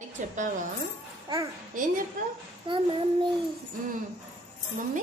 చెప్పావా? ఏం చెప్పావు? మమ్మీ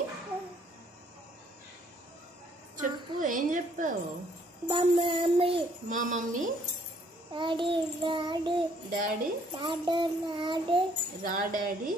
చెప్పు, ఏం చెప్పావు? మా మమ్మీ డాడీ రా డాడీ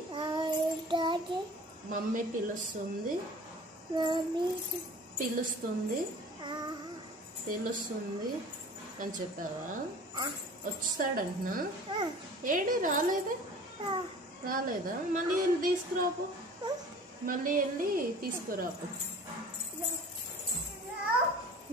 మమ్మీ పిలుస్తుంది తెలుస్తుంది అని చెప్పావా? వచ్చాడంటున్నా. ఏడే రాలేదా? మళ్ళీ వెళ్ళి తీసుకురాపు,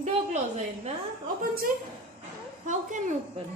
డోర్ క్లోజ్ అయిందా? ఓపెన్ చేయి. How can open?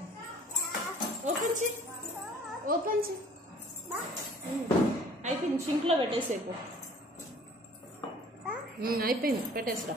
ఓపెన్ చేయి. అయిపోయింది, సింక్లో పెట్టేసేపు. అయిపోయింది, పెట్టేసిరా.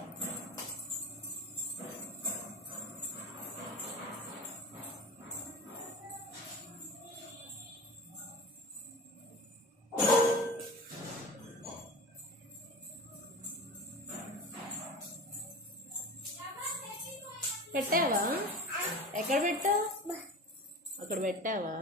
పెట్టావా? ఎక్కడ పెట్టావు? అక్కడ పెట్టావా?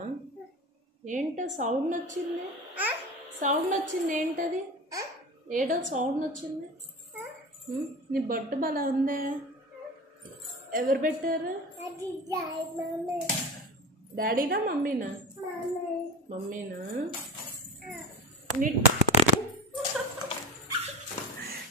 ఏంటో సౌండ్ వచ్చింది, ఏంటది? ఏడో సౌండ్ వచ్చింది. నీ బొట్టు బలా ఉందే. ఎవరు పెట్టారు? డాడీనా మమ్మీనా?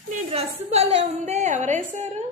నీ డ్రెస్ భలే ఉందే. ఎవరేసారు?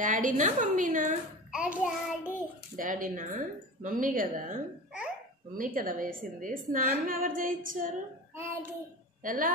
డాడీనా మమ్మీనా? డాడీనా? మమ్మీ కదా వేసింది. స్నానం ఎవరు చేయించారు? ఎలా?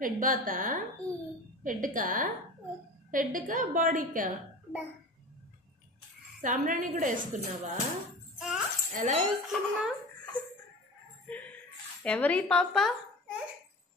హెడ్ బాతా? హెడ్కా బాడీకా? సాంబ్రాణి కూడా వేసుకున్నావా? ఎలా వేసుకున్నా? ఎవరి పాప?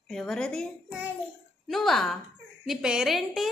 ఎవరది? నువ్వా? నీ పేరేంటి?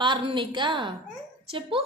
పర్ణిక చెప్పు.